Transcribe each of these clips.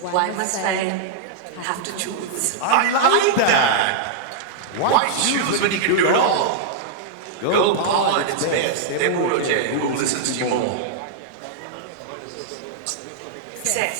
Why must I have to choose? I like that. Why choose when you can do it all? Girl power at its best. Therefore, who listens to you more? Success.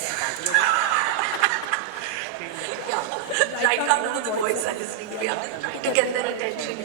Yeah. Right now, none of the boys are listening. We are trying to get their attention.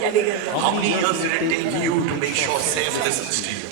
Yelling at them. How many years did it take you to make sure Seth listens to you?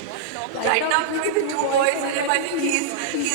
Right now, between the two boys and him, I think he's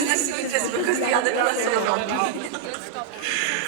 the sweetest because the other two are so naughty.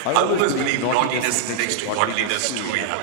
I always believe naughtiness is next to godliness too, yeah.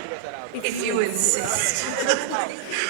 If you insist.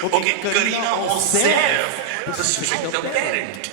Okay, Karina or Seth, the stricter parent.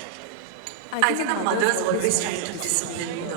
I think the mothers always try to discipline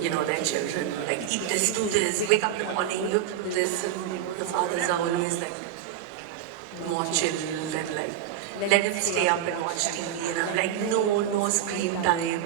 their children. Like, eat this, do this, wake up in the morning, you have to do this. And the fathers are always like more chill and like, let him stay up and watch TV. And I'm like, no screen time.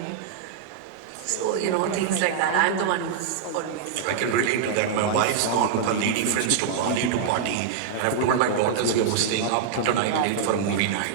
So, things like that. I'm the one who's always... I can relate to that. My wife's gone with her lady friends to Bali to party. And I've told my daughters we are staying up tonight late for a movie night.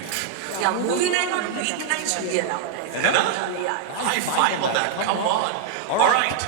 Yeah, movie night on weeknight should be allowed. Yeah. High five on that, come on. Alright.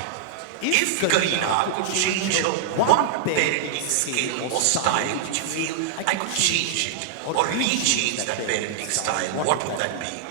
If Karina could change her one parenting skill or style which you feel I could change it or re-change that parenting style, what would that be?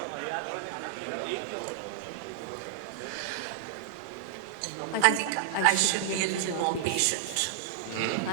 I think I should be a little more patient.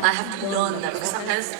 I have to learn that because sometimes,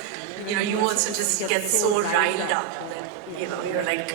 you also just get so riled up that, you're like,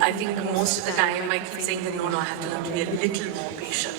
I think most of the time I keep saying that no, I have to learn to be a little more patient,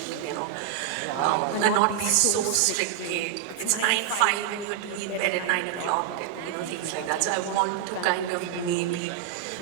and not be so strict. Okay, it's 9:05 and you have to be in bed at 9 o'clock and, things like that. So I want to kind of maybe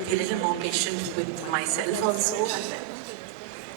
be a little more patient with myself also. And then,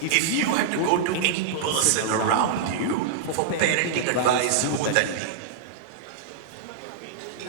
if you had to go to any person around you for parenting advice, who would that be?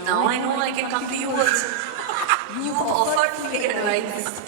now I know I can come to you also. You offered me advice,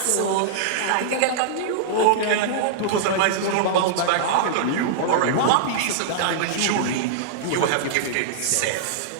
so I think I'll come to you. Okay, I hope those advices don't bounce back hard on you. Alright, one piece of diamond jewelry you have gifted Seth.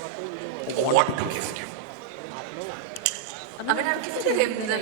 Or what to gift you? I mean, I've gifted him the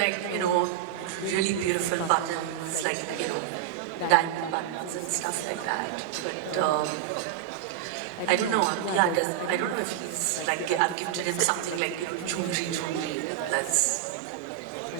really beautiful buttons, diamond buttons and stuff like that. But I don't know. Yeah, I don't know if he's I've gifted him something like jewelry.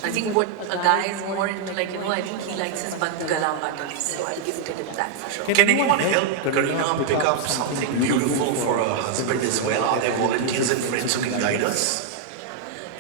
I think what a guy is more into, I think he likes his gala buttons, so I gifted him that for sure. Can anyone help Karina pick up something beautiful for her husband as well? Are there volunteers and friends who can guide us?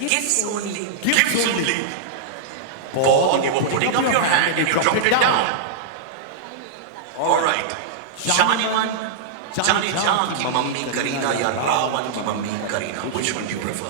Gifts only. Gifts only. Paul, you were putting up your hand and you dropped it down. Alright. Janiman, Jani Jan ki mummy Karina ya Ravan ki mummy Karina. Which one do you prefer?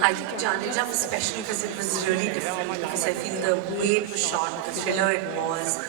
I think Jani Jam, especially because it was really different, because I feel the way it was shot, the thriller it was,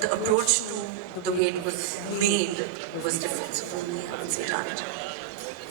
the approach to the way it was made was different. So for me, I would say Jani Jam.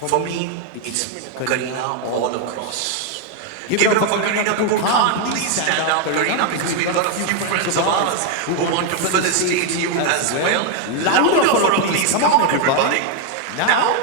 For me, it's Karina all across. Give it up for Karina Kapoor Khan. Please stand up, Karina, because we've got a few friends of ours who want to felicitate you as well. Louder for her, please. Come on, everybody. Now,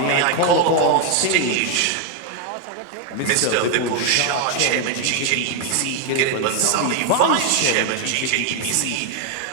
may I call upon stage Mr. Vipul Shah, Chairman GJEPC, Kiran Bansali, Vice Chairman GJEPC,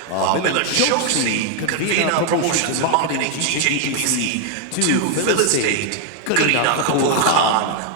Milan Choksi, Convener Promotions and Marketing GJEPC, to felicitate Karina Kapoor Khan.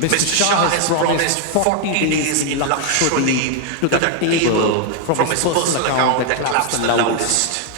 Mr. Shah has promised 40 days in Lakshadweep to that table from his personal account that claps the loudest.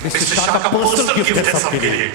Mr. Shah का personal gift है सबके लिए.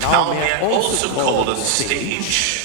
Now may I also call on the stage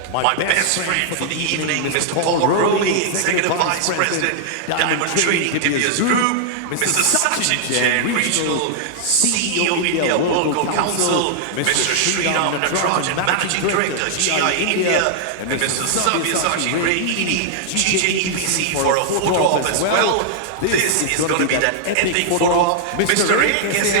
my best friend for the evening, Mr. Paul Rowley, Executive Vice President, Diamond Trading Divyas Group, Mr. Sachin Jain, Regional CEO, India World Gold Council, Mr. Sriram Natarajan, Managing Director, GI India, and Mr. Sabyasachi Ray Edie, GJEPC, for a photo op as well. This is going to be that epic photo op. Mr. Ray, kaise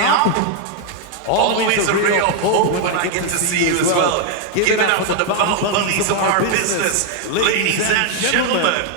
aap? Always a ray of hope when I get to see you as well. Give it up for the Bahubali's of our business, ladies and gentlemen.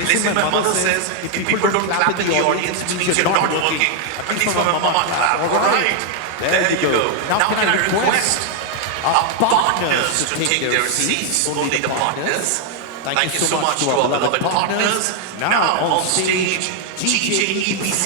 Listen, my mother says if people don't clap in the audience, it means you're not working. At least for my mama clap, alright? There you go. Now can I request our partners to take their seats? Only the partners. Thank you so much to our beloved partners. Now on stage, GJEPC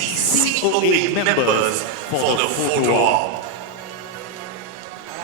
COA members for the photo op.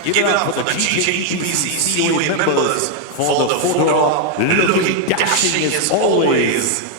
Give it up for the GJEPC COA members for the photo op, looking dashing as always.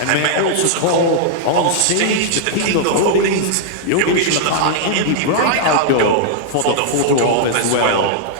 And may I also call on stage the king of holdings, Yogesh Lakhani, MD Bright Outdoor, for the photo op as well.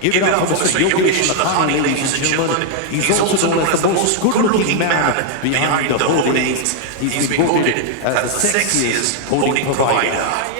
Give it up for Mr. Yogesh Lakhani, ladies and gentlemen. He's also known as the most good-looking man behind the holdings. He's been voted as the sexiest holding provider.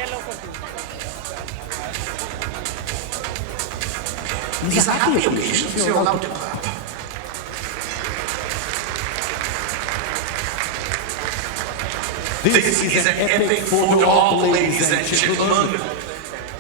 These are happy occasions, you're allowed to clap. This is an epic photo op, ladies and gentlemen.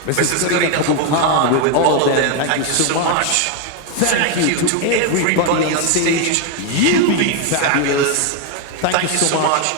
Mrs. Kareena Kapoor Khan, with all of them, thank you so much. Thank you to everybody on stage. You've been fabulous. Thank you so much.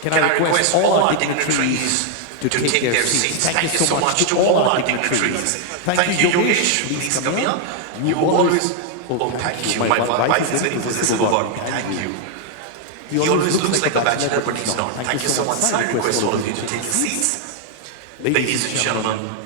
Can I request all our dignitaries to take their seats? Thank you so much to all our dignitaries. Thank you, Yogesh. Please come here. You always... Oh, thank you. My wife is very possessive about me. Thank you. He always looks like a bachelor, but he's not. Thank you so much. I request all of you to take your seats. Ladies and gentlemen,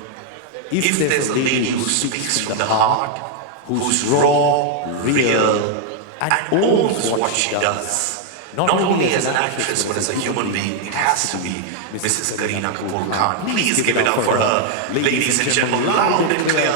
if there's a lady who speaks from the heart, who's raw, real, and owns what she does, not only as an actress but as a human being, it has to be Mrs. Kareena Kapoor Khan. Please give it up for her. Ladies and gentlemen, loud and clear.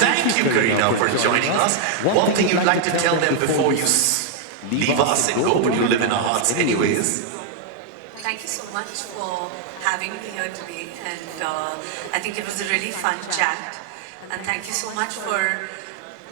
Thank you, Kareena, for joining us. One thing you'd like to tell them before you leave us and go, but you live in our hearts anyways. Thank you so much for having me here today, and I think it was a really fun chat. And thank you so much for,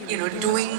doing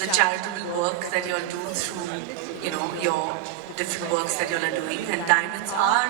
the charitable work that you all do through, your different works that you all are doing. And diamonds are,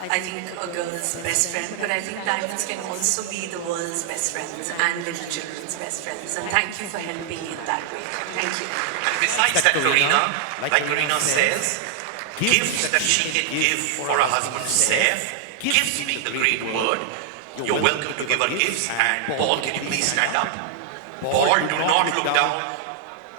I think, a girl's best friend, but I think diamonds can also be the world's best friends and little children's best friends. And thank you for helping in that way. Thank you. And besides that, Kareena, like Kareena says, gifts that she can give for her husband Saif, gifts being the great word. You're welcome to give her gifts. And Paul, can you please stand up? Paul, do not look down.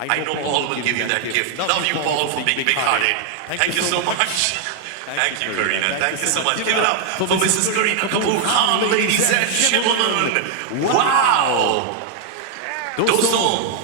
I know Paul will give you that gift. Love you, Paul, for being big-hearted. Thank you so much. Thank you, Kareena. Thank you so much. Give it up for Mrs. Kareena Kapoor Khan, ladies and gentlemen. Wow! Doston,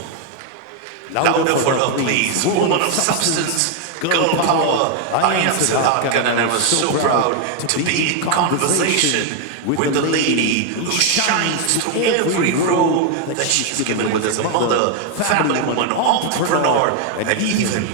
louder for her, please. Woman of substance, girl power. I am Siddharth Khan, and I was so proud to be in conversation with the lady who shines through every role that she's given, whether as a mother, family woman, entrepreneur, and even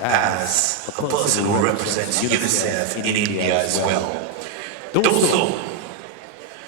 as a person who represents UNICEF in India as well. Dosto,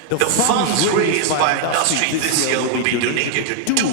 the funds raised by industry this year will be donated to 2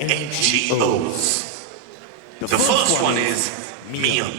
NGOs. The first one is Mian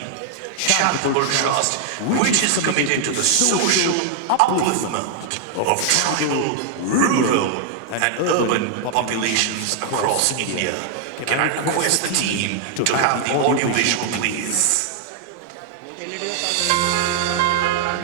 Charitable Trust, which is committed to the social upliftment of tribal, rural, and urban populations across India. Can I request the team to have the audio visual, please?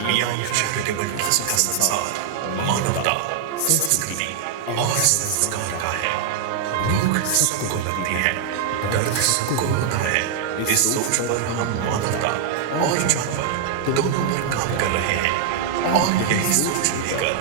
मियां charitable trust का संसार मानवता, संस्कृति और संस्कार का है। भूख सबको लगती है, दर्द सबको होता है। इस सोच पर हम मानवता और जानवर दोनों पर काम कर रहे हैं, और यही सोच लेकर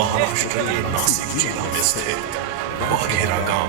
महाराष्ट्र के नासिक जिला में स्थित वाघेरा गांव,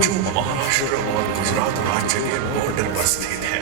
जो महाराष्ट्र और गुजरात राज्य के बॉर्डर पर स्थित है,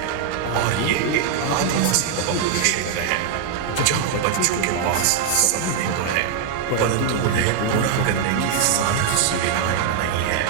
और ये एक आदिवासी बहुल क्षेत्र है, जहाँ बच्चों के पास सब नहीं तो है, परंतु उन्हें पूरा करने की सारी सुविधाएं नहीं है।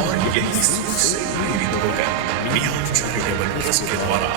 और यही सोच से प्रेरित होकर मियां चैरिटेबल ट्रस्ट के द्वारा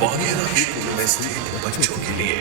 वाघेरा क्षेत्र में स्थित बच्चों के लिए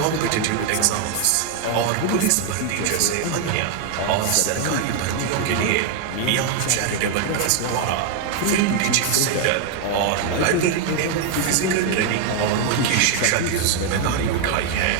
कॉम्पिटिटिव एग्जाम्स और पुलिस भर्ती जैसे अन्य और सरकारी भर्तियों के लिए मियां चैरिटेबल ट्रस्ट द्वारा फिल्म टीचिंग सेंटर और लाइब्रेरी एवं फिजिकल ट्रेनिंग और उनकी शिक्षा की जिम्मेदारी उठाई है,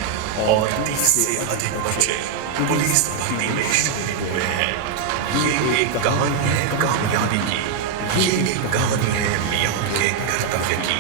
और 30 से अधिक बच्चे पुलिस भर्ती में शामिल हुए हैं। ये एक कहानी है कामयाबी की, ये एक कहानी है मियां के कर्तव्य की,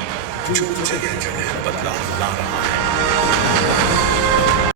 जो जगह जगह बदलाव ला रहा